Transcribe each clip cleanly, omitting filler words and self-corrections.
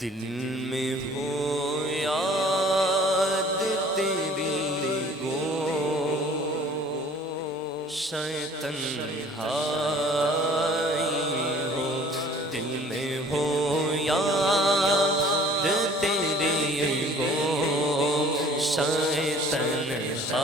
دل میں ہو یاد تیری گوشۂ تنہائی ہو، دل میں ہو یاد تیری گوشۂ تنہائی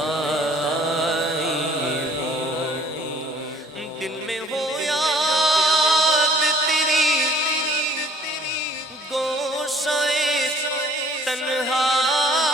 ہو، دل میں ہو یاد تیری گوشۂ تنہائی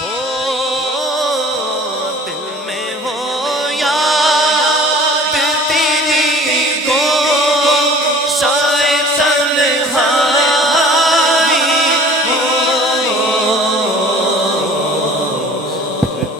ہو، دل میں ہو یاد تیری گوشۂ تنہائی ہو،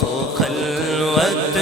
تو خلوت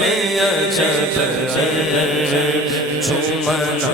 میں عجب جھومنا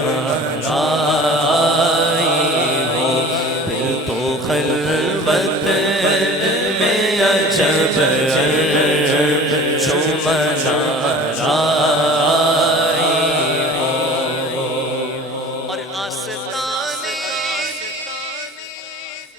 خلوت میں عجب جھومنا رائی ہو، اور آستانے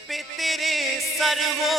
پہ تیرے سر ہو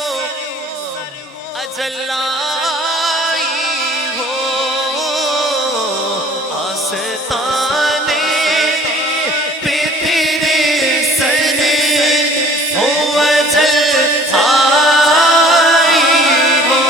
اجل آئی ہو، آستانے پہ تیرے سر ہو اجل آئی ہو،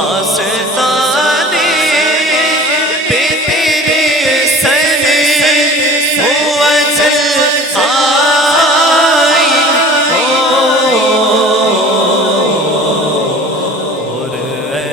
آستانے پہ تیرے سر ہو اجل آئی ہو، اور اے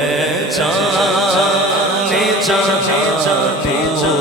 جانے جاتے جو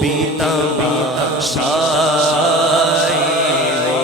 بیتا شائی ہو،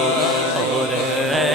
اور اے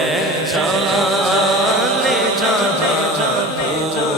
جانے جاتے جو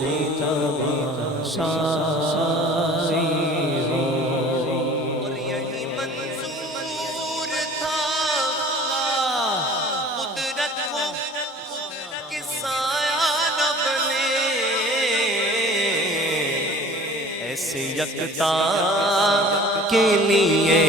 بیتا شائی ہو، اور یہی منظور تھا قدرت کو کہ سایہ نہ بنے، ایسے یکتا کے لیے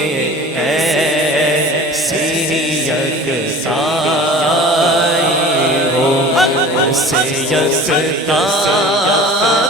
ایسی یکتائی ہو، ایسے یکتا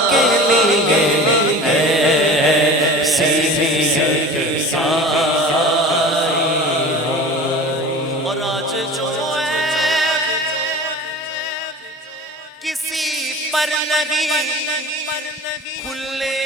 کے لیے ایسی یکتائی ہو، اور آج جو ہے کسی پر نہیں کھلنے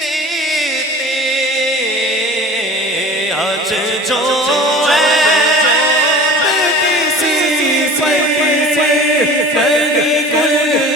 دیتے، آج جو ہے کسی پر نہیں کھلنے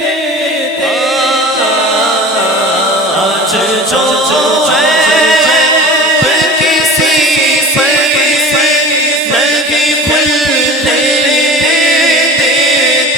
دیتے، آج جو ہے کسی پر نہیں کھلنے دیتے،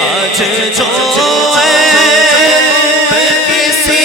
آج جو ہے کسی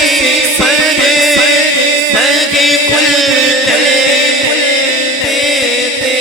پر نہیں کھلنے دیتے،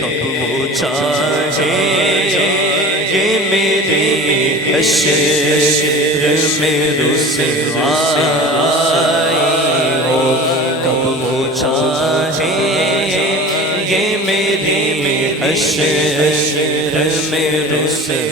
کب وہ چاہے یہ میرے حشر میں رسوائی ہو، کب وہ چاہے یہ میرے حشر میں رسوائی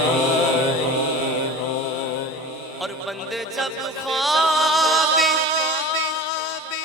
ہو، اور بند جب خواب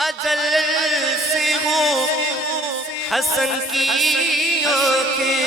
اجل سے ہو حسن کی آنکھیں،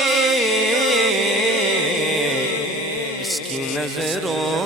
اس کی نظروں